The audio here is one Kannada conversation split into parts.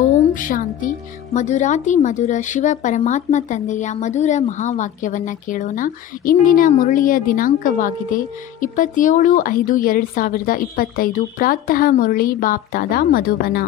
ಓಂ ಶಾಂತಿ. ಮಧುರಾತಿ ಮಧುರ ಶಿವ ಪರಮಾತ್ಮ ತಂದೆಯ ಮಧುರ ಮಹಾವಾಕ್ಯವನ್ನು ಕೇಳೋಣ. ಇಂದಿನ ಮುರಳಿಯ ದಿನಾಂಕವಾಗಿದೆ 27/5/2025. ಪ್ರಾತಃ ಮುರಳಿ ಬಾಪ್ತಾದ ಮಧುಬನ.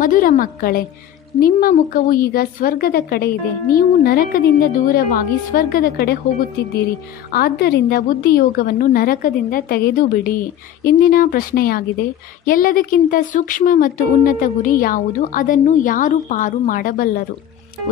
ಮಧುರ ಮಕ್ಕಳೇ, ನಿಮ್ಮ ಮುಖವು ಈಗ ಸ್ವರ್ಗದ ಕಡೆ ಇದೆ. ನೀವು ನರಕದಿಂದ ದೂರವಾಗಿ ಸ್ವರ್ಗದ ಕಡೆ ಹೋಗುತ್ತಿದ್ದೀರಿ. ಆದ್ದರಿಂದ ಬುದ್ಧಿಯೋಗವನ್ನು ನರಕದಿಂದ ತೆಗೆದು ಬಿಡಿ. ಇಂದಿನ ಪ್ರಶ್ನೆಯಾಗಿದೆ, ಎಲ್ಲದಕ್ಕಿಂತ ಸೂಕ್ಷ್ಮ ಮತ್ತು ಉನ್ನತ ಗುರಿ ಯಾವುದು? ಅದನ್ನು ಯಾರು ಪಾರು ಮಾಡಬಲ್ಲರು?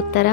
ಉತ್ತರ: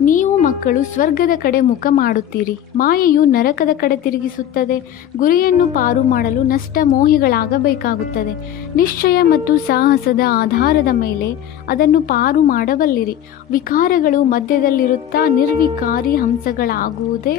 ನೀವು ಮಕ್ಕಳು ಸ್ವರ್ಗದ ಕಡೆ ಮುಖ ಮಾಡುತ್ತೀರಿ. ಮಾಯೆಯು ನರಕದ ಕಡೆ ತಿರುಗಿಸುತ್ತದೆ. ಗುರಿಯನ್ನು ಪಾರು ಮಾಡಲು ನಷ್ಟ ಮೋಹಿಗಳಾಗಬೇಕಾಗುತ್ತದೆ. ನಿಶ್ಚಯ ಮತ್ತು ಸಾಹಸದ ಆಧಾರದ ಮೇಲೆ ಅದನ್ನು ಪಾರು ಮಾಡಬಲ್ಲಿರಿ. ವಿಕಾರಗಳು ಮಧ್ಯದಲ್ಲಿರುತ್ತಾ ನಿರ್ವಿಕಾರಿ ಹಂಸಗಳಾಗುವುದೇ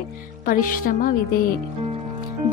ಪರಿಶ್ರಮವಿದೆ.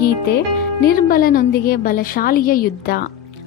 ಗೀತೆ: ನಿರ್ಬಲನೊಂದಿಗೆ ಬಲಶಾಲಿಯ ಯುದ್ಧ.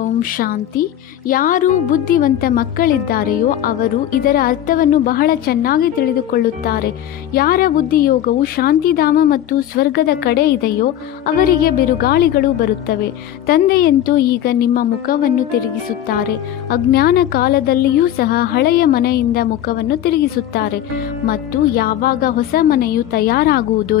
ಓಂ ಶಾಂತಿ. ಯಾರು ಬುದ್ಧಿವಂತ ಮಕ್ಕಳಿದ್ದಾರೆಯೋ ಅವರು ಇದರ ಅರ್ಥವನ್ನು ಬಹಳ ಚೆನ್ನಾಗಿ ತಿಳಿದುಕೊಳ್ಳುತ್ತಾರೆ. ಯಾರ ಬುದ್ಧಿಯೋಗವು ಶಾಂತಿಧಾಮ ಮತ್ತು ಸ್ವರ್ಗದ ಕಡೆ ಇದೆಯೋ ಅವರಿಗೆ ಬಿರುಗಾಳಿಗಳು ಬರುತ್ತವೆ. ತಂದೆಯಂತೂ ಈಗ ನಿಮ್ಮ ಮುಖವನ್ನು ತಿರುಗಿಸುತ್ತಾರೆ. ಅಜ್ಞಾನ ಕಾಲದಲ್ಲಿಯೂ ಸಹ ಹಳೆಯ ಮನೆಯಿಂದ ಮುಖವನ್ನು ತಿರುಗಿಸುತ್ತಾರೆ ಮತ್ತು ಯಾವಾಗ ಹೊಸ ಮನೆಯು ತಯಾರಾಗುವುದೋ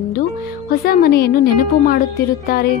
ಎಂದು ಹೊಸ ಮನೆಯನ್ನು ನೆನಪು ಮಾಡುತ್ತಿರುತ್ತಾರೆ.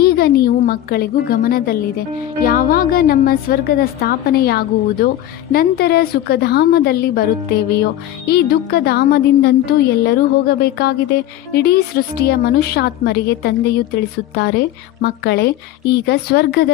ಈಗ ನೀವು ಮಕ್ಕಳಿಗೂ ಗಮನದಲ್ಲಿದೆ. ಯಾವಾಗ ನಮ್ಮ ಸ್ವರ್ಗದ ಸ್ಥಾಪನೆಯಾಗುವುದೋ, ನಂತರ ಸುಖಧಾಮದಲ್ಲಿ ಬರುತ್ತೇವೆಯೋ, ಈ ದುಃಖಧಾಮದಿಂದಂತೂ ಎಲ್ಲರೂ ಹೋಗಬೇಕಾಗಿದೆ. ಇಡೀ ಸೃಷ್ಟಿಯ ಮನುಷ್ಯಾತ್ಮರಿಗೆ ತಂದೆಯು ತಿಳಿಸುತ್ತಾರೆ, ಮಕ್ಕಳೇ, ಈಗ ಸ್ವರ್ಗದ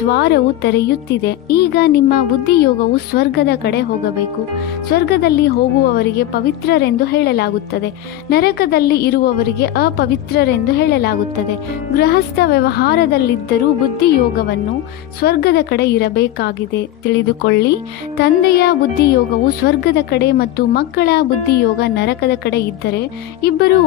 ದ್ವಾರವು ತೆರೆಯುತ್ತಿದೆ. ಈಗ ನಿಮ್ಮ ಬುದ್ಧಿಯೋಗವು ಸ್ವರ್ಗದ ಕಡೆ ಹೋಗಬೇಕು. ಸ್ವರ್ಗದಲ್ಲಿ ಹೋಗುವವರಿಗೆ ಪವಿತ್ರರೆಂದು ಹೇಳಲಾಗುತ್ತದೆ. ನರಕದಲ್ಲಿ ಇರುವವರಿಗೆ ಅಪವಿತ್ರರೆಂದು ಹೇಳಲಾಗುತ್ತದೆ. ಗೃಹಸ್ಥ ವ್ಯವಹಾರದಲ್ಲಿದ್ದರೂ ಬುದ್ಧಿಯೋಗವನ್ನು ಸ್ವರ್ಗದ ಕಡೆ ಇರಬೇಕಾಗಿದೆ. ತಿಳಿದುಕೊಳ್ಳಿ, ತಂದೆಯ ಬುದ್ಧಿಯೋಗವು ಸ್ವರ್ಗದ ಕಡೆ ಮತ್ತು ಮಕ್ಕಳ ಬುದ್ಧಿಯೋಗ ನರಕದ ಕಡೆ ಇದ್ದರೆ ಇಬ್ಬರು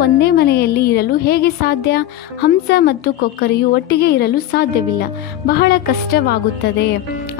ಒಂದೇ ಮನೆಯಲ್ಲಿ ಇರಲು ಹೇಗೆ ಸಾಧ್ಯ? ಹಂಸ ಮತ್ತು ಕೊಕ್ಕರೆಯು ಒಟ್ಟಿಗೆ ಇರಲು ಸಾಧ್ಯವಿಲ್ಲ. ಬಹಳ ಕಷ್ಟವಾಗುತ್ತದೆ.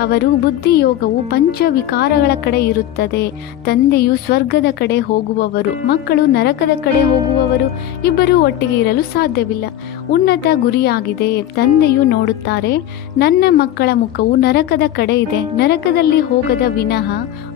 ಅವರು ಬುದ್ಧಿಯೋಗವು ಪಂಚವಿಕಾರಗಳ ಕಡೆ ಇರುತ್ತದೆ. ತಂದೆಯು ಸ್ವರ್ಗದ ಕಡೆ ಹೋಗುವವರು, ಮಕ್ಕಳು ನರಕದ ಕಡೆ ಹೋಗುವವರು. ಇಬ್ಬರು ಒಟ್ಟಿಗೆ ಇರಲು ಸಾಧ್ಯವಿಲ್ಲ. ಉನ್ನತ ಗುರಿಯಾಗಿದೆ. ತಂದೆಯು ನೋಡುತ್ತಾರೆ, ನನ್ನ ಮಕ್ಕಳ ಮುಖವು ನರಕದ ಕಡೆ ಇದೆ. ನರಕದಲ್ಲಿ ಹೋಗದ ವಿನಃ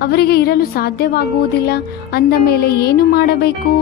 ಅವರಿಗೆ ಇರಲು ಸಾಧ್ಯವಾಗುವುದಿಲ್ಲ. ಅಂದ ಮೇಲೆ ಏನು ಮಾಡಬೇಕು?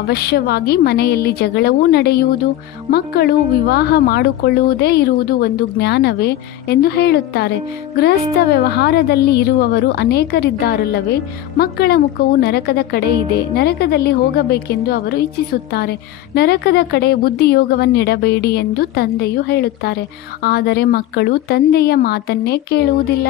ಅವಶ್ಯವಾಗಿ ಮನೆಯಲ್ಲಿ ಜಗಳವೂ ನಡೆಯುವುದು. ಮಕ್ಕಳು ವಿವಾಹ ಮಾಡಿಕೊಳ್ಳುವುದೇ ಇರುವುದು ಒಂದು ಜ್ಞಾನವೇ ಎಂದು ಹೇಳುತ್ತಾರೆ. ಗೃಹಸ್ಥ ವ್ಯವಹಾರದಲ್ಲಿ ಇರುವವರು ಅನೇಕರಿದ್ದಾರಲ್ಲವೇ? ಮಕ್ಕಳ ಮುಖವು ನರಕದ ಕಡೆ ಇದೆ. ನರಕದಲ್ಲಿ ಹೋಗಬೇಕೆಂದು ಅವರು ಇಚ್ಛಿಸುತ್ತಾರೆ. ನರಕದ ಕಡೆ ಬುದ್ಧಿಯೋಗವನ್ನಿಡಬೇಡಿ ಎಂದು ತಂದೆಯು ಹೇಳುತ್ತಾರೆ. ಆದರೆ ಮಕ್ಕಳು ತಂದೆಯ ಮಾತನ್ನೇ ಕೇಳುವುದಿಲ್ಲ.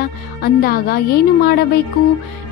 ಅಂದಾಗ ಏನು ಮಾಡಬೇಕು?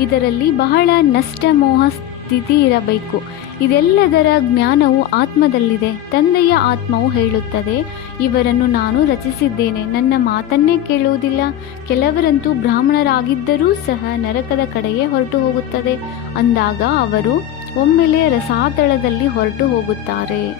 ಇದರಲ್ಲಿ ಬಹಳ ನಷ್ಟ ಮೋಹ ಸ್ಥಿತಿ ಇರಬೇಕು. ಇದೆಲ್ಲದರ ಜ್ಞಾನವು ಆತ್ಮದಲ್ಲಿದೆ. ತಂದೆಯ ಆತ್ಮವು ಹೇಳುತ್ತದೆ, ಇವರನ್ನು ನಾನು ರಚಿಸಿದ್ದೇನೆ, ನನ್ನ ಮಾತನ್ನೇ ಕೇಳುವುದಿಲ್ಲ. ಕೆಲವರಂತೂ ಬ್ರಾಹ್ಮಣರಾಗಿದ್ದರೂ ಸಹ ನರಕದ ಕಡೆಯೇ ಹೊರಟು ಹೋಗುತ್ತದೆ. ಅಂದಾಗ ಅವರು ಒಮ್ಮೆಲೆ ರಸಾತಳದಲ್ಲಿ ಹೊರಟು ಹೋಗುತ್ತಾರೆ,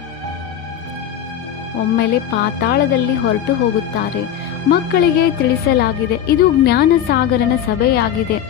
ಒಮ್ಮೆಲೆ ಪಾತಾಳದಲ್ಲಿ ಹೊರಟು ಹೋಗುತ್ತಾರೆ. ಮಕ್ಕಳಿಗೆ ತಿಳಿಸಲಾಗಿದೆ, ಇದು ಜ್ಞಾನ ಸಾಗರನ ಸಭೆಯಾಗಿದೆ.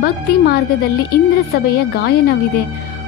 ಭಕ್ತಿ ಮಾರ್ಗದಲ್ಲಿ ಇಂದ್ರ ಸಭೆಯ ಗಾಯನವಿದೆ.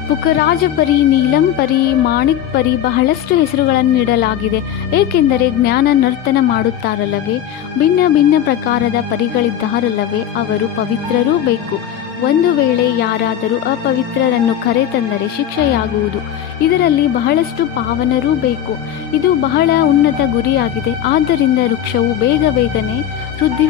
ಪುಕರಾಜಪರಿ, ನೀಲಂಪರಿ, ಮಾಣಿಕ್ ಪರಿ ಬಹಳಷ್ಟು ಹೆಸರುಗಳನ್ನು ನೀಡಲಾಗಿದೆ. ಏಕೆಂದರೆ ಜ್ಞಾನ ನರ್ತನ ಮಾಡುತ್ತಾರಲ್ಲವೇ? ಭಿನ್ನ ಭಿನ್ನ ಪ್ರಕಾರದ ಪರಿಗಳಿದ್ದಾರಲ್ಲವೇ? ಅವರು ಪವಿತ್ರರೂ ಬೇಕು. ಒಂದು ವೇಳೆ ಯಾರಾದರೂ ಅಪವಿತ್ರರನ್ನು ಕರೆತಂದರೆ ಶಿಕ್ಷೆಯಾಗುವುದು. ಇದರಲ್ಲಿ ಬಹಳಷ್ಟು ಪಾವನರೂ ಬೇಕು. ಇದು ಬಹಳ ಉನ್ನತ ಗುರಿಯಾಗಿದೆ. ಆದ್ದರಿಂದ ವೃಕ್ಷವು ಬೇಗನೆ ವೃದ್ಧಿ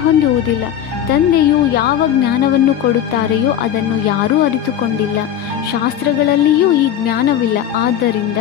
ಹೊಂದುವುದಿಲ್ಲ. ತಂದೆಯು ಯಾವ ಜ್ಞಾನವನ್ನು ಕೊಡುತ್ತಾರೆಯೋ ಅದನ್ನು ಯಾರೂ ಅರಿತುಕೊಂಡಿಲ್ಲ. ಶಾಸ್ತ್ರಗಳಲ್ಲಿಯೂ ಈ ಜ್ಞಾನವಿಲ್ಲ. ಆದ್ದರಿಂದ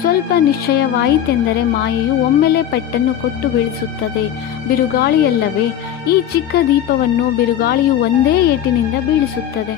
ಸ್ವಲ್ಪ ನಿಶ್ಚಯವಾಯಿತೆಂದರೆ ಮಾಯೆಯು ಒಮ್ಮೆಲೆ ಪೆಟ್ಟನ್ನು ಕೊಟ್ಟು ಬೀಳಿಸುತ್ತದೆ. ಬಿರುಗಾಳಿಯಲ್ಲವೇ? ಈ ಚಿಕ್ಕ ದೀಪವನ್ನು ಬಿರುಗಾಳಿಯು ಒಂದೇ ಏಟಿನಿಂದ ಬೀಳಿಸುತ್ತದೆ.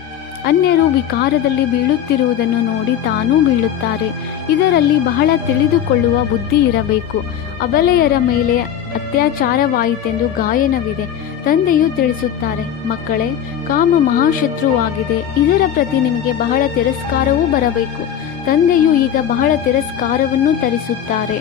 ಅನ್ಯರು ವಿಕಾರದಲ್ಲಿ ಬೀಳುತ್ತಿರುವುದನ್ನು ನೋಡಿ ತಾನೂ ಬೀಳುತ್ತಾರೆ. ಇದರಲ್ಲಿ ಬಹಳ ತಿಳಿದುಕೊಳ್ಳುವ ಬುದ್ಧಿ ಇರಬೇಕು. ಅಬಲೆಯರ ಮೇಲೆ ಅತ್ಯಾಚಾರವಾಯಿತೆಂದು ಗಾಯನವಿದೆ. ತಂದೆಯು ತಿಳಿಸುತ್ತಾರೆ, ಮಕ್ಕಳೇ, ಕಾಮ ಮಹಾಶತ್ರುವಾಗಿದೆ. ಇದರ ಪ್ರತಿ ನಿಮಗೆ ಬಹಳ ತಿರಸ್ಕಾರವೂ ಬರಬೇಕು. ತಂದೆಯು ಈಗ ಬಹಳ ತಿರಸ್ಕಾರವನ್ನು ತರಿಸುತ್ತಾರೆ.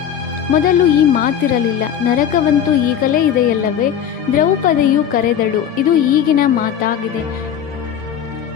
ಮೊದಲು ಈ ಮಾತಿರಲಿಲ್ಲ. ನರಕವಂತೂ ಈಗಲೇ ಇದೆಯಲ್ಲವೇ? ದ್ರೌಪದಿಯು ಕರೆದಳು. ಇದು ಈಗಿನ ಮಾತಾಗಿದೆ.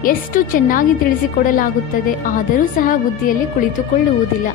ಎಷ್ಟು ಚೆನ್ನಾಗಿ ತಿಳಿಸಿಕೊಡಲಾಗುತ್ತದೆ, ಆದರೂ ಸಹ ಬುದ್ಧಿಯಲ್ಲಿ ಕುಳಿತುಕೊಳ್ಳುವುದಿಲ್ಲ.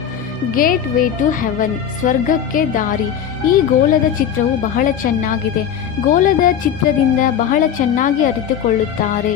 ಗೇಟ್ ವೇ ಟು ಹೆವನ್, ಸ್ವರ್ಗಕ್ಕೆ ದಾರಿ. ಈ ಗೋಲದ ಚಿತ್ರವು ಬಹಳ ಚೆನ್ನಾಗಿದೆ. ಗೋಲದ ಚಿತ್ರದಿಂದ ಬಹಳ ಚೆನ್ನಾಗಿ ಅರಿತುಕೊಳ್ಳುತ್ತಾರೆ.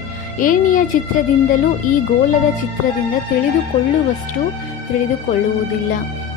ಏಣಿಯ ಚಿತ್ರದಿಂದಲೂ ಈ ಗೋಲದ ಚಿತ್ರದಿಂದ ತಿಳಿದುಕೊಳ್ಳುವಷ್ಟು ತಿಳಿದುಕೊಳ್ಳುವುದಿಲ್ಲ.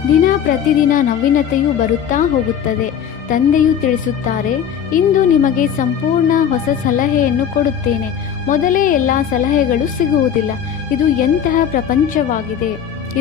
ದಿನ ಪ್ರತಿದಿನ ನವೀನತೆಯು ಬರುತ್ತಾ ಹೋಗುತ್ತದೆ. ತಂದೆಯು ತಿಳಿಸುತ್ತಾರೆ, ಇಂದು ನಿಮಗೆ ಸಂಪೂರ್ಣ ಹೊಸ ಸಲಹೆಯನ್ನು ಕೊಡುತ್ತೇನೆ. ಮೊದಲೇ ಎಲ್ಲ ಸಲಹೆಗಳು ಸಿಗುವುದಿಲ್ಲ. ಇದು ಎಂತಹ ಪ್ರಪಂಚವಾಗಿದೆ,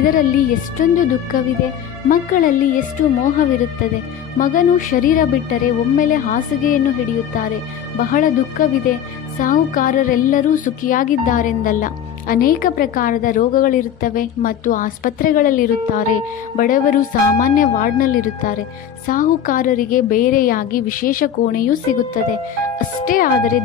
ಇದರಲ್ಲಿ ಎಷ್ಟೊಂದು ದುಃಖವಿದೆ, ಮಕ್ಕಳಲ್ಲಿ ಎಷ್ಟು ಮೋಹವಿರುತ್ತದೆ. ಮಗನು ಶರೀರ ಬಿಟ್ಟರೆ ಒಮ್ಮೆಲೆ ಹಾಸಿಗೆಯನ್ನು ಹಿಡಿಯುತ್ತಾರೆ. ಬಹಳ ದುಃಖವಿದೆ. ಸಾಹುಕಾರರೆಲ್ಲರೂ ಸುಖಿಯಾಗಿದ್ದಾರೆಂದಲ್ಲ, ಅನೇಕ ಪ್ರಕಾರದ ರೋಗಗಳಿರುತ್ತವೆ ಮತ್ತು ಆಸ್ಪತ್ರೆಗಳಲ್ಲಿರುತ್ತಾರೆ. ಬಡವರು ಸಾಮಾನ್ಯ ವಾರ್ಡ್ನಲ್ಲಿರುತ್ತಾರೆ. ಸಾಹುಕಾರರಿಗೆ ಬೇರೆಯಾಗಿ ವಿಶೇಷ ಕೋಣೆಯೂ ಸಿಗುತ್ತದೆ. ಅಷ್ಟೇ ಆದರೆ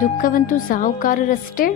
ದುಃಖವಂತೂ ಸಾಹುಕಾರರಷ್ಟೇ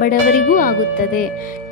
ಬಡವರಿಗೂ ಆಗುತ್ತದೆ.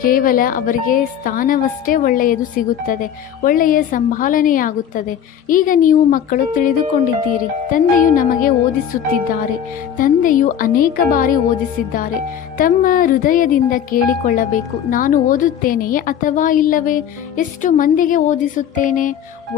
ಕೇವಲ ಅವರಿಗೆ ಸ್ಥಾನವಷ್ಟೇ ಒಳ್ಳೆಯದು ಸಿಗುತ್ತದೆ, ಒಳ್ಳೆಯ ಸಂಭಾಲನೆಯಾಗುತ್ತದೆ. ಈಗ ನೀವು ಮಕ್ಕಳು ತಿಳಿದುಕೊಂಡಿದ್ದೀರಿ, ತಂದೆಯು ನಮಗೆ ಓದಿಸುತ್ತಿದ್ದಾರೆ. ತಂದೆಯು ಅನೇಕ ಬಾರಿ ಓದಿಸಿದ್ದಾರೆ. ತಮ್ಮ ಹೃದಯದಿಂದ ಕೇಳಿಕೊಳ್ಳಬೇಕು, ನಾನು ಓದುತ್ತೇನೆಯೇ ಅಥವಾ ಇಲ್ಲವೇ? ಎಷ್ಟು ಮಂದಿಗೆ ಓದಿಸುತ್ತೇನೆ?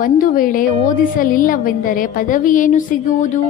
ಒಂದು ವೇಳೆ ಓದಿಸಲಿಲ್ಲವೆಂದರೆ ಪದವಿ ಏನು ಸಿಗುವುದು?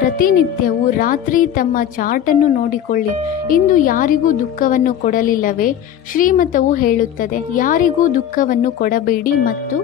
ಪ್ರತಿನಿತ್ಯವೂ ರಾತ್ರಿ ತಮ್ಮ ಚಾರ್ಟನ್ನು ನೋಡಿಕೊಳ್ಳಿ. ಇಂದು ಯಾರಿಗೂ ದುಃಖವನ್ನು ಕೊಡಲಿಲ್ಲವೇ? ಶ್ರೀಮತವು ಹೇಳುತ್ತದೆ, ಯಾರಿಗೂ ದುಃಖವನ್ನು ಕೊಡಬೇಡಿ ಮತ್ತು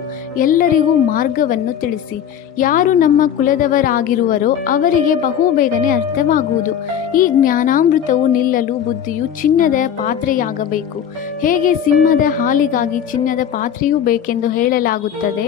ಎಲ್ಲರಿಗೂ ಮಾರ್ಗವನ್ನು ತಿಳಿಸಿ. ಯಾರು ನಮ್ಮ ಕುಲದವರಾಗಿರುವರೋ ಅವರಿಗೆ ಬಹುಬೇಗನೆ ಅರ್ಥವಾಗುವುದು. ಈ ಜ್ಞಾನಾಮೃತವು ನಿಲ್ಲಲು ಬುದ್ಧಿಯು ಚಿನ್ನದ ಪಾತ್ರೆಯಾಗಬೇಕು. ಹೇಗೆ ಸಿಂಹದ ಹಾಲಿಗಾಗಿ ಚಿನ್ನದ ಪಾತ್ರೆಯೂ ಬೇಕೆಂದು ಹೇಳಲಾಗುತ್ತದೆ,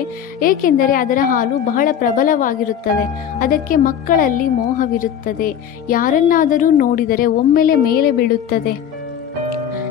ಏಕೆಂದರೆ ಅದರ ಹಾಲು ಬಹಳ ಪ್ರಬಲವಾಗಿರುತ್ತದೆ. ಅದಕ್ಕೆ ಮಕ್ಕಳಲ್ಲಿ ಮೋಹವಿರುತ್ತದೆ. ಯಾರನ್ನಾದರೂ ನೋಡಿದರೆ ಒಮ್ಮೆಲೆ ಮೇಲೆ ಬೀಳುತ್ತದೆ.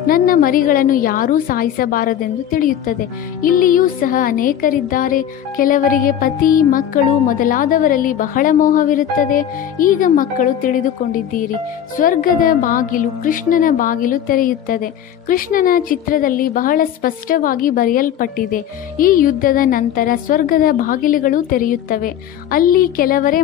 ನನ್ನ ಮರಿಗಳನ್ನು ಯಾರೂ ಸಾಯಿಸಬಾರದೆಂದು ತಿಳಿಯುತ್ತದೆ. ಇಲ್ಲಿಯೂ ಸಹ ಅನೇಕರಿದ್ದಾರೆ. ಕೆಲವರಿಗೆ ಪತಿ, ಮಕ್ಕಳು ಮೊದಲಾದವರಲ್ಲಿ ಬಹಳ ಮೋಹವಿರುತ್ತದೆ. ಈಗ ಮಕ್ಕಳು ತಿಳಿದುಕೊಂಡಿದ್ದೀರಿ, ಸ್ವರ್ಗದ ಬಾಗಿಲು, ಕೃಷ್ಣನ ಬಾಗಿಲು ತೆರೆಯುತ್ತದೆ. ಕೃಷ್ಣನ ಚಿತ್ರದಲ್ಲಿ ಬಹಳ ಸ್ಪಷ್ಟವಾಗಿ ಬರೆಯಲ್ಪಟ್ಟಿದೆ, ಈ ಯುದ್ಧದ ನಂತರ ಸ್ವರ್ಗದ ಬಾಗಿಲುಗಳು ತೆರೆಯುತ್ತವೆ. ಅಲ್ಲಿ ಕೆಲವರೇ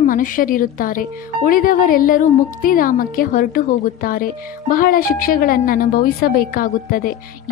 ಮನುಷ್ಯರಿರುತ್ತಾರೆ, ಉಳಿದವರೆಲ್ಲರೂ ಮುಕ್ತಿಧಾಮಕ್ಕೆ ಹೊರಟು ಹೋಗುತ್ತಾರೆ. ಬಹಳ ಶಿಕ್ಷೆಗಳನ್ನು ಅನುಭವಿಸಬೇಕಾಗುತ್ತದೆ.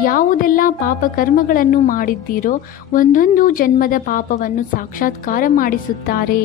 ಯಾವುದೆಲ್ಲ ಪಾಪ ಕರ್ಮಗಳನ್ನು ಮಾಡಿದ್ದೀರೋ ಒಂದೊಂದು ಜನ್ಮದ ಪಾಪವನ್ನು ಸಾಕ್ಷಾತ್ಕಾರ ಮಾಡಿಸುತ್ತಾರೆ.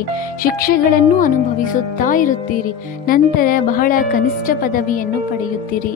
ಶಿಕ್ಷೆಗಳನ್ನು ಅನುಭವಿಸುತ್ತಾ ಇರುತ್ತೀರಿ. ನಂತರ ಬಹಳ ಕನಿಷ್ಠ ಪದವಿಯನ್ನು ಪಡೆಯುತ್ತೀರಿ.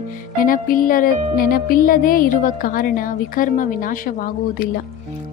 ನೆನಪಿಲ್ಲದೆ ಇರುವ ಕಾರಣ ವಿಕರ್ಮ ವಿನಾಶವಾಗುವುದಿಲ್ಲ.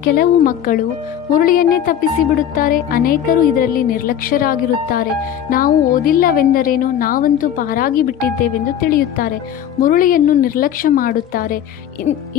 ಕೆಲವು ಮಕ್ಕಳು ಮುರುಳಿಯನ್ನೇ ತಪ್ಪಿಸಿ ಬಿಡುತ್ತಾರೆ. ಅನೇಕರು ಇದರಲ್ಲಿ ನಿರ್ಲಕ್ಷ್ಯರಾಗಿರುತ್ತಾರೆ. ನಾವು ಓದಿಲ್ಲವೆಂದರೇನು, ನಾವಂತೂ ಪಾರಾಗಿ ಬಿಟ್ಟಿದ್ದೇವೆಂದು ತಿಳಿಯುತ್ತಾರೆ. ಮುರುಳಿಯನ್ನು ನಿರ್ಲಕ್ಷ್ಯ ಮಾಡುತ್ತಾರೆ.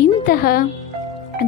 ಇಂತಹ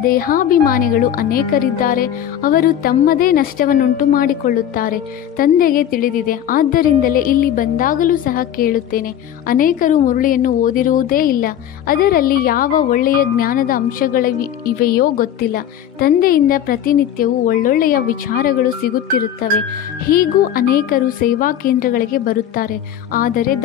ದೇಹಾಭಿಮಾನಿಗಳು ಅನೇಕರಿದ್ದಾರೆ. ಅವರು ತಮ್ಮದೇ ನಷ್ಟವನ್ನುಂಟು ಮಾಡಿಕೊಳ್ಳುತ್ತಾರೆ. ತಂದೆಗೆ ತಿಳಿದಿದೆ, ಆದ್ದರಿಂದಲೇ ಇಲ್ಲಿ ಬಂದಾಗಲೂ ಸಹ ಕೇಳುತ್ತೇನೆ. ಅನೇಕರು ಮುರುಳಿಯನ್ನು ಓದಿರುವುದೇ ಇಲ್ಲ. ಅದರಲ್ಲಿ ಯಾವ ಒಳ್ಳೆಯ ಜ್ಞಾನದ ಅಂಶಗಳಿವೆಯೋ ಗೊತ್ತಿಲ್ಲ. ತಂದೆಯಿಂದ ಪ್ರತಿನಿತ್ಯವೂ ಒಳ್ಳೊಳ್ಳೆಯ ವಿಚಾರಗಳು ಸಿಗುತ್ತಿರುತ್ತವೆ. ಹೀಗೂ ಅನೇಕರು ಸೇವಾ ಕೇಂದ್ರಗಳಿಗೆ ಬರುತ್ತಾರೆ, ಆದರೆ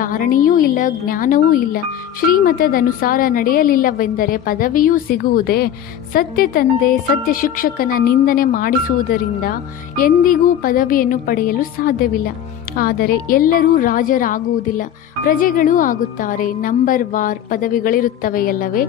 ಧಾರಣೆಯೂ ಇಲ್ಲ, ಜ್ಞಾನವೂ ಇಲ್ಲ. ಶ್ರೀಮತದನುಸಾರ ನಡೆಯಲಿಲ್ಲವೆಂದರೆ ಪದವಿಯೂ ಸಿಗುವುದೇ? ಸತ್ಯ ತಂದೆ, ಸತ್ಯ ಶಿಕ್ಷಕನ ನಿಂದನೆ ಮಾಡಿಸುವುದರಿಂದ ಎಂದಿಗೂ ಪದವಿಯನ್ನು ಪಡೆಯಲು ಸಾಧ್ಯವಿಲ್ಲ. ಆದರೆ ಎಲ್ಲರೂ ರಾಜರಾಗುವುದಿಲ್ಲ, ಪ್ರಜೆಗಳೂ ಆಗುತ್ತಾರೆ. ನಂಬರ್ ವಾರ್ ಪದವಿಗಳಿರುತ್ತವೆಯಲ್ಲವೇ?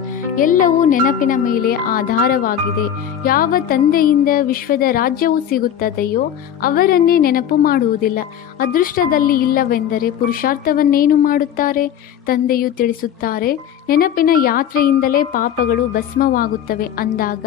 ಎಲ್ಲವೂ ನೆನಪಿನ ಮೇಲೆ ಆಧಾರವಾಗಿದೆ. ಯಾವ ತಂದೆಯಿಂದ ವಿಶ್ವದ ರಾಜ್ಯವು ಸಿಗುತ್ತದೆಯೋ ಅವರನ್ನೇ ನೆನಪು ಮಾಡುವುದಿಲ್ಲ. ಅದೃಷ್ಟದಲ್ಲಿ ಇಲ್ಲವೆಂದರೆ ಪುರುಷಾರ್ಥವನ್ನೇನು ಮಾಡುತ್ತಾರೆ? ತಂದೆಯು ತಿಳಿಸುತ್ತಾರೆ, ನೆನಪಿನ ಯಾತ್ರೆಯಿಂದಲೇ ಪಾಪಗಳು ಭಸ್ಮವಾಗುತ್ತವೆ ಅಂದಾಗ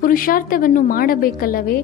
ಪುರುಷಾರ್ಥವನ್ನು ಮಾಡಬೇಕಲ್ಲವೇ?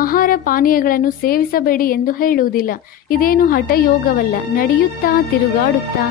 ಆಹಾರ ಪಾನೀಯಗಳನ್ನು ಸೇವಿಸಬೇಡಿ ಎಂದು ಹೇಳುವುದಿಲ್ಲ. ಇದೇನು ಹಠಯೋಗವಲ್ಲ. ನಡೆಯುತ್ತಾ, ತಿರುಗಾಡುತ್ತಾ,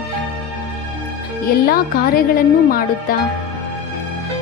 ಎಲ್ಲ ಕಾರ್ಯಗಳನ್ನು ಮಾಡುತ್ತಾ,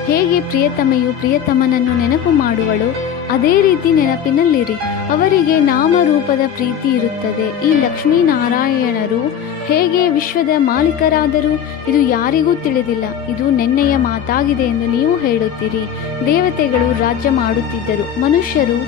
ಹೇಗೆ ಪ್ರಿಯತಮೆಯು ಪ್ರಿಯತಮನನ್ನು ನೆನಪು ಮಾಡುವಳು ಅದೇ ರೀತಿ ನೆನಪಿನಲ್ಲಿರಿ. ಅವರಿಗೆ ನಾಮರೂಪದ ಪ್ರೀತಿ ಇರುತ್ತದೆ. ಈ ಲಕ್ಷ್ಮೀನಾರಾಯಣರು ಹೇಗೆ ವಿಶ್ವದ ಮಾಲೀಕರಾದರು? ಇದು ಯಾರಿಗೂ ತಿಳಿದಿಲ್ಲ. ಇದು ನೆನ್ನೆಯ ಮಾತಾಗಿದೆ ಎಂದು ನೀವು ಹೇಳುತ್ತೀರಿ. ದೇವತೆಗಳು ರಾಜ್ಯ ಮಾಡುತ್ತಿದ್ದರು, ಮನುಷ್ಯರು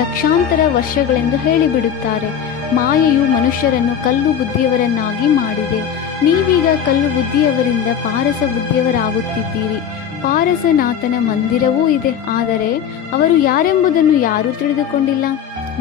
ಲಕ್ಷಾಂತರ ವರ್ಷಗಳೆಂದು ಹೇಳಿಬಿಡುತ್ತಾರೆ. ಮಾಯೆಯು ಮನುಷ್ಯರನ್ನು ಕಲ್ಲು ಬುದ್ಧಿಯವರನ್ನಾಗಿ ಮಾಡಿದೆ. ನೀವೀಗ ಕಲ್ಲು ಬುದ್ಧಿಯವರಿಂದ ಪಾರಸ ಬುದ್ಧಿಯವರಾಗುತ್ತಿದ್ದೀರಿ. ಪಾರಸನಾಥನ ಮಂದಿರವೂ ಇದೆ, ಆದರೆ ಅವರು ಯಾರೆಂಬುದನ್ನು ಯಾರೂ ತಿಳಿದುಕೊಂಡಿಲ್ಲ.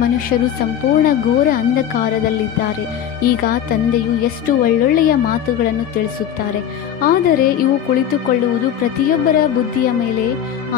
ಮನುಷ್ಯರು ಸಂಪೂರ್ಣ ಘೋರ ಅಂಧಕಾರದಲ್ಲಿದ್ದಾರೆ. ಈಗ ತಂದೆಯು ಎಷ್ಟು ಒಳ್ಳೊಳ್ಳೆಯ ಮಾತುಗಳನ್ನು ತಿಳಿಸುತ್ತಾರೆ, ಆದರೆ ಇವು ಕುಳಿತುಕೊಳ್ಳುವುದು ಪ್ರತಿಯೊಬ್ಬರ ಬುದ್ಧಿಯ ಮೇಲೆ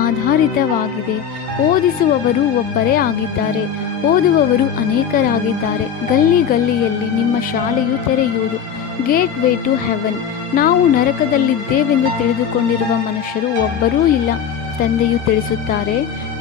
ಆಧಾರಿತವಾಗಿದೆ. ಓದಿಸುವವರು ಒಬ್ಬರೇ ಆಗಿದ್ದಾರೆ, ಓದುವವರು ಅನೇಕರಾಗಿದ್ದಾರೆ. ಗಲ್ಲಿ ಗಲ್ಲಿಯಲ್ಲಿ ನಿಮ್ಮ ಶಾಲೆಯು ತೆರೆಯುವುದು. Gateway to heaven. ನಾವು ನರಕದಲ್ಲಿದ್ದೇವೆಂದು ತಿಳಿದುಕೊಂಡಿರುವ ಮನುಷ್ಯರು ಒಬ್ಬರೂ ಇಲ್ಲ. ತಂದೆಯು ತಿಳಿಸುತ್ತಾರೆ,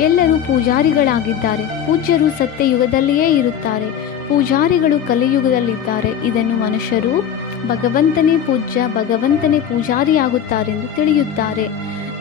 ಎಲ್ಲರೂ ಪೂಜಾರಿಗಳಾಗಿದ್ದಾರೆ. ಪೂಜ್ಯರು ಸತ್ಯಯುಗದಲ್ಲಿಯೇ ಇರುತ್ತಾರೆ, ಪೂಜಾರಿಗಳು ಕಲಿಯುಗದಲ್ಲಿದ್ದಾರೆ. ಇದನ್ನು ಮನುಷ್ಯರು ಭಗವಂತನೇ ಪೂಜ್ಯ, ಭಗವಂತನೇ ಪೂಜಾರಿಯಾಗುತ್ತಾರೆಂದು ತಿಳಿಯುತ್ತಾರೆ.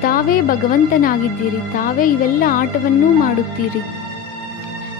ತಾವೇ ಭಗವಂತನಾಗಿದ್ದೀರಿ, ತಾವೇ ಇವೆಲ್ಲ ಆಟವನ್ನೂ ಮಾಡುತ್ತೀರಿ.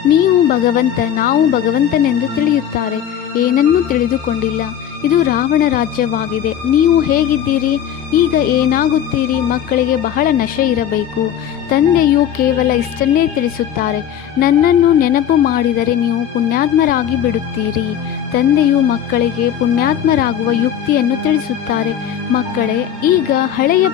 ನೀವು ಭಗವಂತ, ನಾವು ಭಗವಂತನೆಂದು ತಿಳಿಯುತ್ತಾರೆ, ಏನನ್ನೂ ತಿಳಿದುಕೊಂಡಿಲ್ಲ. ಇದು ರಾವಣ ರಾಜ್ಯವಾಗಿದೆ. ನೀವು ಹೇಗಿದ್ದೀರಿ, ಈಗ ಏನಾಗುತ್ತೀರಿ? ಮಕ್ಕಳಿಗೆ ಬಹಳ ನಶೆ ಇರಬೇಕು. ತಂದೆಯು ಕೇವಲ ಇಷ್ಟನ್ನೇ ತಿಳಿಸುತ್ತಾರೆ, ನನ್ನನ್ನು ನೆನಪು ಮಾಡಿದರೆ ನೀವು ಪುಣ್ಯಾತ್ಮರಾಗಿ ಬಿಡುತ್ತೀರಿ. ತಂದೆಯು ಮಕ್ಕಳಿಗೆ ಪುಣ್ಯಾತ್ಮರಾಗುವ ಯುಕ್ತಿಯನ್ನು ತಿಳಿಸುತ್ತಾರೆ. ಮಕ್ಕಳೇ, ಈಗ ಹಳೆಯ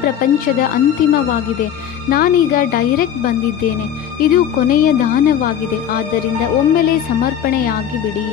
ಪ್ರಪಂಚದ ಅಂತಿಮವಾಗಿದೆ. ನಾನೀಗ ಡೈರೆಕ್ಟ್ ಬಂದಿದ್ದೇನೆ. ಇದು ಕೊನೆಯ ದಾನವಾಗಿದೆ. ಆದ್ದರಿಂದ ಒಮ್ಮೆಲೆ ಸಮರ್ಪಣೆಯಾಗಿ ಬಿಡಿ.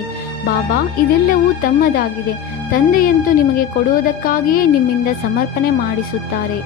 ಬಾಬಾ, ಇದೆಲ್ಲವೂ ತಮ್ಮದಾಗಿದೆ. ತಂದೆಯಂತೂ ನಿಮಗೆ ಕೊಡುವುದಕ್ಕಾಗಿಯೇ ನಿಮ್ಮಿಂದ ಸಮರ್ಪಣೆ ಮಾಡಿಸುತ್ತಾರೆ.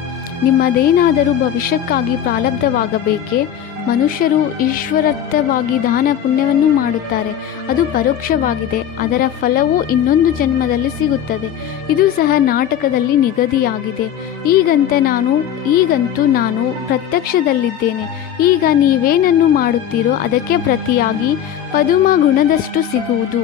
ನಿಮ್ಮದೇನಾದರೂ ಭವಿಷ್ಯಕ್ಕಾಗಿ ಪ್ರಾರಬ್ಧವಾಗಬೇಕೇ? ಮನುಷ್ಯರು ಈಶ್ವರತ್ವವಾಗಿ ದಾನ ಪುಣ್ಯವನ್ನು ಮಾಡುತ್ತಾರೆ. ಅದು ಪರೋಕ್ಷವಾಗಿದೆ. ಅದರ ಫಲವೂ ಇನ್ನೊಂದು ಜನ್ಮದಲ್ಲಿ ಸಿಗುತ್ತದೆ. ಇದು ಸಹ ನಾಟಕದಲ್ಲಿ ನಿಗದಿಯಾಗಿದೆ. ಈಗಂತೂ ನಾನು ಪ್ರತ್ಯಕ್ಷದಲ್ಲಿದ್ದೇನೆ. ಈಗ ನೀವೇನನ್ನು ಮಾಡುತ್ತೀರೋ ಅದಕ್ಕೆ ಪ್ರತಿಯಾಗಿ ಪದುಮ ಗುಣದಷ್ಟು ಸಿಗುವುದು.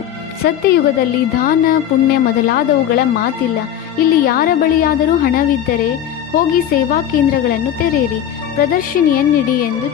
ಸತ್ಯಯುಗದಲ್ಲಿ ದಾನ ಪುಣ್ಯ ಮೊದಲಾದವುಗಳ ಮಾತಿಲ್ಲ. ಇಲ್ಲಿ ಯಾರ ಬಳಿಯಾದರೂ ಹಣವಿದ್ದರೆ ಹೋಗಿ ಸೇವಾ ಕೇಂದ್ರಗಳನ್ನು ತೆರೆಯಿರಿ, ಪ್ರದರ್ಶಿನಿಯನ್ನಿಡಿ ಎಂದು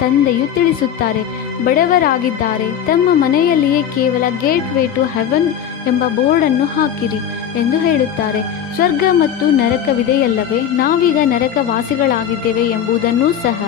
ತಂದೆಯು ತಿಳಿಸುತ್ತಾರೆ. ಬಡವರಾಗಿದ್ದಾರೆ, ತಮ್ಮ ಮನೆಯಲ್ಲಿಯೇ ಕೇವಲ ಗೇಟ್ ವೇ ಟು ಹೆವನ್ ಎಂಬ ಬೋರ್ಡನ್ನು ಹಾಕಿರಿ ಎಂದು ಹೇಳುತ್ತಾರೆ. ಸ್ವರ್ಗ ಮತ್ತು ನರಕವಿದೆಯಲ್ಲವೇ? ನಾವೀಗ ನರಕವಾಸಿಗಳಾಗಿದ್ದೇವೆ ಎಂಬುದನ್ನೂ ಸಹ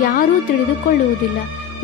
ಯಾರೂ ತಿಳಿದುಕೊಳ್ಳುವುದಿಲ್ಲ.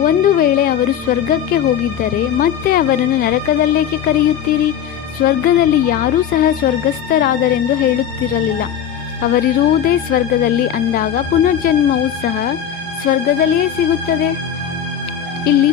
ಒಂದು ವೇಳೆ ಅವರು ಸ್ವರ್ಗಕ್ಕೆ ಹೋಗಿದ್ದರೆ ಮತ್ತೆ ಅವರನ್ನು ನರಕದಲ್ಲೇಕೆ ಕರೆಯುತ್ತೀರಿ? ಸ್ವರ್ಗದಲ್ಲಿ ಯಾರೂ ಸಹ ಸ್ವರ್ಗಸ್ಥರಾದರೆಂದು ಹೇಳುತ್ತಿರಲಿಲ್ಲ. ಅವರಿರುವುದೇ ಸ್ವರ್ಗದಲ್ಲಿ ಅಂದಾಗ ಪುನರ್ಜನ್ಮವೂ ಸಹ ಸ್ವರ್ಗದಲ್ಲಿಯೇ ಸಿಗುತ್ತದೆ. ಇಲ್ಲಿ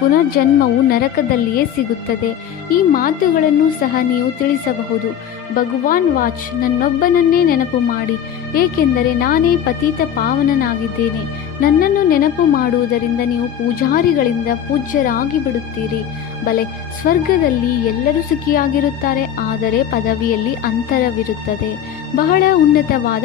ಪುನರ್ಜನ್ಮವು ನರಕದಲ್ಲಿಯೇ ಸಿಗುತ್ತದೆ. ಈ ಮಾತುಗಳನ್ನು ಸಹ ನೀವು ತಿಳಿಸಬಹುದು. ಭಗವಾನ್ ವಾಚ್, ನನ್ನೊಬ್ಬನನ್ನೇ ನೆನಪು ಮಾಡಿ, ಏಕೆಂದರೆ ನಾನೇ ಪತಿತ ಪಾವನನಾಗಿದ್ದೇನೆ. ನನ್ನನ್ನು ನೆನಪು ಮಾಡುವುದರಿಂದ ನೀವು ಪೂಜಾರಿಗಳಿಂದ ಪೂಜ್ಯರಾಗಿ ಬಿಡುತ್ತೀರಿ. ಬಲೆ, ಸ್ವರ್ಗದಲ್ಲಿ ಎಲ್ಲರೂ ಸುಖಿಯಾಗಿರುತ್ತಾರೆ, ಆದರೆ ಪದವಿಯಲ್ಲಿ ಅಂತರವಿರುತ್ತದೆ. ಬಹಳ ಉನ್ನತವಾದ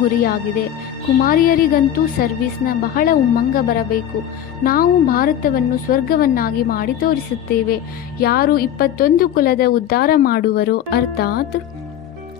ಗುರಿಯಾಗಿದೆ. ಕುಮಾರಿಯರಿಗಂತೂ ಸರ್ವಿಸ್ನ ಬಹಳ ಉಮ್ಮಂಗ ಬರಬೇಕು. ನಾವು ಭಾರತವನ್ನು ಸ್ವರ್ಗವನ್ನಾಗಿ ಮಾಡಿ ತೋರಿಸುತ್ತೇವೆ. ಯಾರು 21 ಕುಲದ ಉದ್ಧಾರ ಮಾಡುವರೋ, ಅರ್ಥಾತ್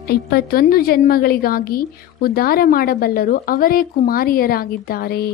21 ಜನ್ಮಗಳಿಗಾಗಿ ಉದ್ಧಾರ ಮಾಡಬಲ್ಲರು, ಅವರೇ ಕುಮಾರಿಯರಾಗಿದ್ದಾರೆ.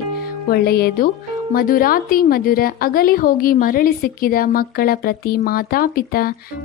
ಒಳ್ಳೆಯದು. ಮಧುರಾತಿ ಮಧುರ ಅಗಲಿ ಹೋಗಿ ಮರಳಿ ಸಿಕ್ಕಿದ ಮಕ್ಕಳ ಪ್ರತಿ ಮಾತಾಪಿತಾ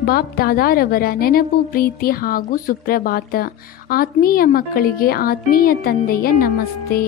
ಬಾಪ್ ದಾದಾರವರ ನೆನಪು, ಪ್ರೀತಿ ಹಾಗೂ ಸುಪ್ರಭಾತ. ಆತ್ಮೀಯ ಮಕ್ಕಳಿಗೆ ಆತ್ಮೀಯ ತಂದೆಯ ನಮಸ್ತೆ.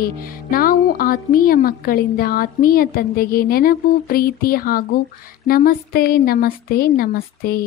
ನಾವು ಆತ್ಮೀಯ ಮಕ್ಕಳಿಂದ ಆತ್ಮೀಯ ತಂದೆಗೆ ನೆನಪು, ಪ್ರೀತಿ ಹಾಗೂ ನಮಸ್ತೆ ನಮಸ್ತೆ ನಮಸ್ತೆ.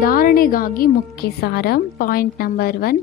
ಧಾರಣೆಗಾಗಿ ಮುಖ್ಯ ಸಾರ. Point number 1.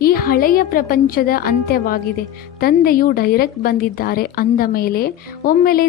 ಈ ಹಳೆಯ ಪ್ರಪಂಚದ ಅಂತ್ಯವಾಗಿದೆ. ತಂದೆಯು ಡೈರೆಕ್ಟ್ ಬಂದಿದ್ದಾರೆ ಅಂದ ಮೇಲೆ ಒಮ್ಮೆಲೆ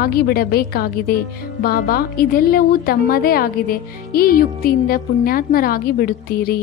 ಆಗಿಬಿಡಬೇಕಾಗಿದೆ. ಬಾಬಾ, ಇದೆಲ್ಲವೂ ತಮ್ಮದೇ ಆಗಿದೆ. ಈ ಯುಕ್ತಿಯಿಂದ ಪುಣ್ಯಾತ್ಮರಾಗಿ ಬಿಡುತ್ತೀರಿ.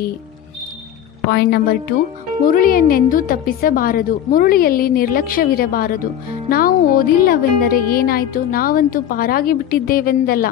Point number 2. ಮುರುಳಿಯನ್ನೆಂದೂ ತಪ್ಪಿಸಬಾರದು. ಮುರುಳಿಯಲ್ಲಿ ನಿರ್ಲಕ್ಷ್ಯವಿರಬಾರದು. ನಾವು ಓದಿಲ್ಲವೆಂದರೆ ಏನಾಯಿತು, ನಾವಂತೂ ಪಾರಾಗಿ ಬಿಟ್ಟಿದ್ದೇವೆಂದಲ್ಲ.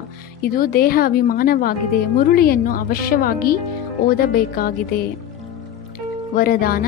ಇದು ದೇಹ ಅಭಿಮಾನವಾಗಿದೆ. ಮುರುಳಿಯನ್ನು ಅವಶ್ಯವಾಗಿ ಓದಬೇಕಾಗಿದೆ. ವರದಾನ: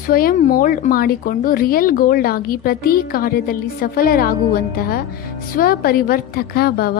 ಸ್ವಯಂ ಮೋಲ್ಡ್ ಮಾಡಿಕೊಂಡು ರಿಯಲ್ ಗೋಲ್ಡ್ ಆಗಿ ಪ್ರತಿ ಕಾರ್ಯದಲ್ಲಿ ಸಫಲರಾಗುವಂತಹ ಸ್ವಪರಿವರ್ತಕ ಭವ.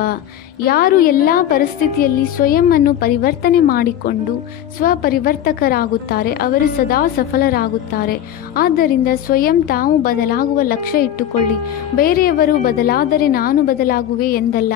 ಯಾರು ಎಲ್ಲ ಪರಿಸ್ಥಿತಿಯಲ್ಲಿ ಸ್ವಯಂವನ್ನು ಪರಿವರ್ತನೆ ಮಾಡಿಕೊಂಡು ಸ್ವಪರಿವರ್ತಕರಾಗುತ್ತಾರೆ ಅವರು ಸದಾ ಸಫಲರಾಗುತ್ತಾರೆ. ಆದ್ದರಿಂದ ಸ್ವಯಂ ತಾವು ಬದಲಾಗುವ ಲಕ್ಷ್ಯ ಇಟ್ಟುಕೊಳ್ಳಿ. ಬೇರೆಯವರು ಬದಲಾದರೆ ನಾನು ಬದಲಾಗುವೆ ಎಂದಲ್ಲ.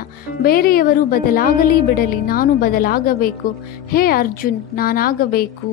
ಬೇರೆಯವರು ಬದಲಾಗಲಿ ಬಿಡಲಿ, ನಾನು ಬದಲಾಗಬೇಕು. ಹೇ ಅರ್ಜುನ್, ನಾನಾಗಬೇಕು.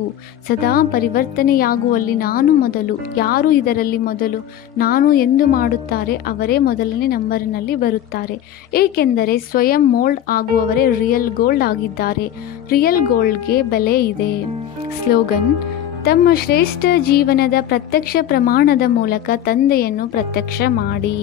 ಸದಾ ಪರಿವರ್ತನೆಯಾಗುವಲ್ಲಿ ನಾನು ಮೊದಲು. ಯಾರು ಇದರಲ್ಲಿ ಮೊದಲು ನಾನು ಎಂದು ಮಾಡುತ್ತಾರೆ ಅವರೇ ಮೊದಲನೇ ನಂಬರಿನಲ್ಲಿ ಬರುತ್ತಾರೆ. ಏಕೆಂದರೆ ಸ್ವಯಂ ಮೋಲ್ಡ್ ಆಗುವವರೇ ರಿಯಲ್ ಗೋಲ್ಡ್ ಆಗಿದ್ದಾರೆ. ರಿಯಲ್ ಗೋಲ್ಡ್ಗೆ ಬೆಲೆ ಇದೆ. ಸ್ಲೋಗನ್: ತಮ್ಮ ಶ್ರೇಷ್ಠ ಜೀವನದ ಪ್ರತ್ಯಕ್ಷ ಪ್ರಮಾಣದ ಮೂಲಕ ತಂದೆಯನ್ನು ಪ್ರತ್ಯಕ್ಷ ಮಾಡಿ.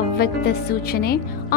ಅವ್ಯಕ್ತ ಸೂಚನೆ: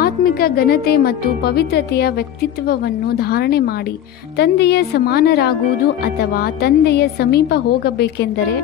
ಆತ್ಮಿಕ ಘನತೆ ಮತ್ತು ಪವಿತ್ರತೆಯ ವ್ಯಕ್ತಿತ್ವವನ್ನು ಧಾರಣೆ ಮಾಡಿ ತಂದೆಯ ಸಮಾನರಾಗುವುದು ಅಥವಾ ತಂದೆಯ ಸಮೀಪ ಹೋಗಬೇಕೆಂದರೆ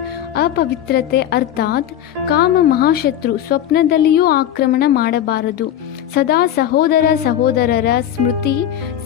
ಅಪವಿತ್ರತೆ ಅರ್ಥಾತ್ ಕಾಮ ಮಹಾಶತ್ರು ಸ್ವಪ್ನದಲ್ಲಿಯೂ ಆಕ್ರಮಣ ಮಾಡಬಾರದು. ಸದಾ ಸಹೋದರರ ಸ್ಮೃತಿ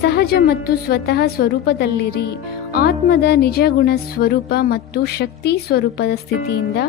ಸಹಜ ಮತ್ತು ಸ್ವತಃ ಸ್ವರೂಪದಲ್ಲಿರಿ. ಆತ್ಮದ ನಿಜಗುಣ ಸ್ವರೂಪ ಮತ್ತು ಶಕ್ತಿ ಸ್ವರೂಪದ ಸ್ಥಿತಿಯಿಂದ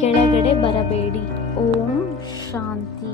ಕೆಳಗಡೆ ಬರಬೇಡಿ. ಓಂ ಶಾಂತಿ.